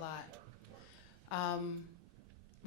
lot.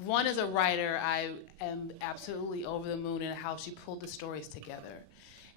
One, as a writer, I am absolutely over the moon in how she pulled the stories together.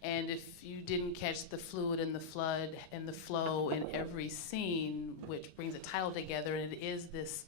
And if you didn't catch the fluid and the flood and the flow in every scene, which brings the title together, and it is this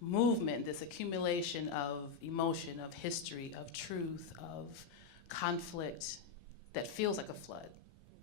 movement, this accumulation of emotion, of history, of truth, of conflict that feels like a flood.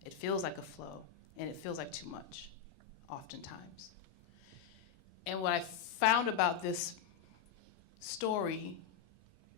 It feels like a flow, and it feels like too much, oftentimes. And what I found about this story,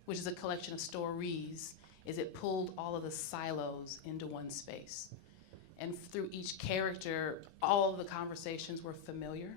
which is a collection of stories, is it pulled all of the silos into one space. And through each character, all of the conversations were familiar,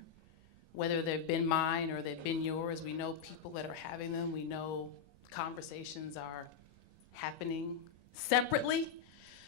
whether they've been mine or they've been yours. We know people that are having them. We know conversations are happening separately,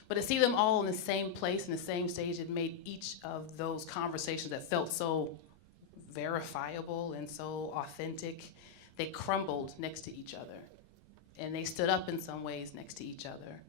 but to see them all in the same place, in the same stage, it made each of those conversations that felt so verifiable and so authentic, they crumbled next to each other. And they stood up in some ways next to each other.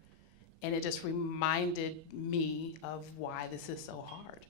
And it just reminded me of why this is so hard.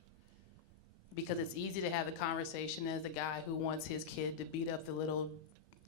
Because it's easy to have the conversation as the guy who wants his kid to beat up the little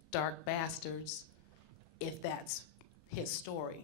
dark bastards, if that's his story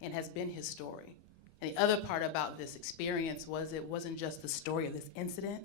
and has been his story. And the other part about this experience was it wasn't just the story of this incident.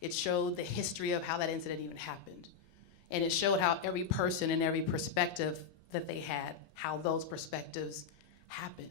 It showed the history of how that incident even happened. And it showed how every person and every perspective that they had, how those perspectives happened.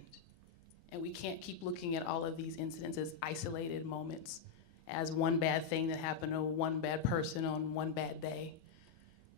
And we can't keep looking at all of these incidents as isolated moments, as one bad thing that happened to one bad person on one bad day.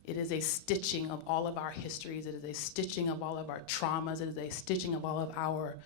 It is a stitching of all of our histories. It is a stitching of all of our traumas. It is a stitching of all of our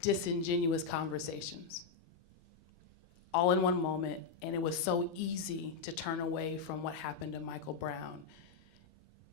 disingenuous conversations, all in one moment. And it was so easy to turn away from what happened to Michael Brown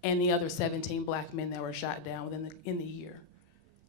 and the other 17 black men that were shot down in the year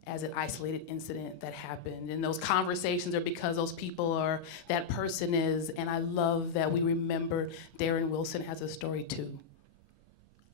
as an isolated incident that happened. And those conversations are because those people are, that person is, and I love that we remember Darren Wilson has a story too.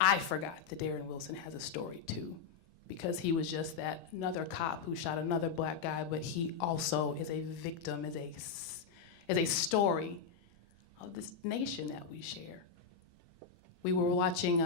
I forgot that Darren Wilson has a story too, because he was just that another cop who shot another black guy, but he also is a victim, is a story of this nation that we share. We were watching,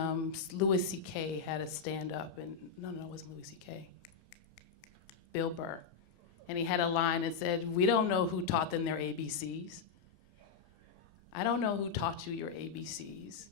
Louis C.K. had a stand-up, and no, it wasn't Louis C.K., Bill Burr. And he had a line that said, "We don't know who taught them their ABCs. I don't know who taught you your ABCs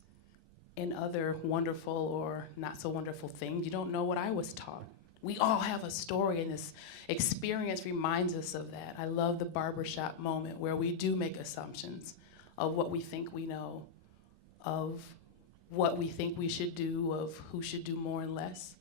and other wonderful or not so wonderful things. You don't know what I was taught." We all have a story, and this experience reminds us of that. I love the barbershop moment where we do make assumptions of what we think we know, of what we think we should do, of who should do more and less.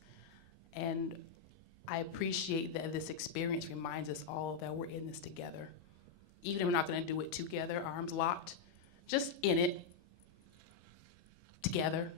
And I appreciate that this experience reminds us all that we're in this together. Even if we're not gonna do it together, arms locked, just in it, together.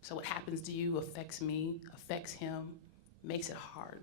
So what happens to you affects me, affects him, makes it hard.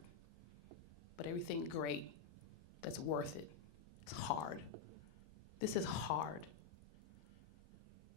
But everything great that's worth it is hard. This is hard.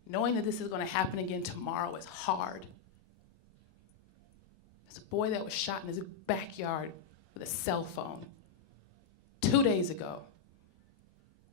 Knowing that this is gonna happen again tomorrow is hard. There's a boy that was shot in his backyard with a cell phone 2 days ago.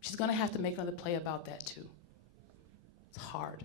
She's gonna have to make another play about that too. It's hard.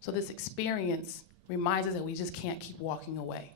So this experience reminds us that we just can't keep walking away.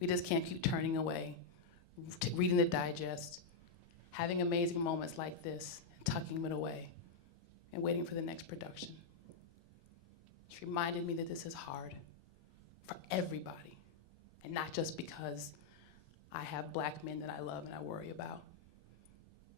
We just can't keep turning away, reading the digest, having amazing moments like this, and tucking it away, and waiting for the next production. It's reminded me that this is hard for everybody, and not just because I have black men that I love and I worry about,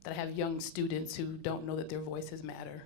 that I have young students who don't know that their voices matter,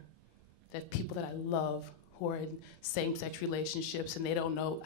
that I have people that I love who are in same-sex relationships and they don't know.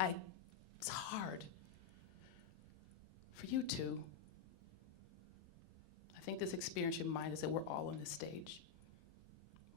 It's hard. For you too. I think this experience reminds us that we're all on this stage.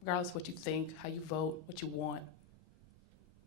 Regardless of what you think, how you vote, what you want,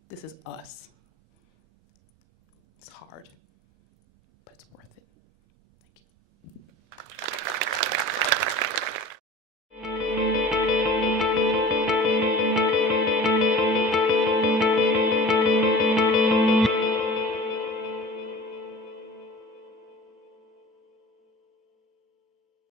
this is us. It's hard.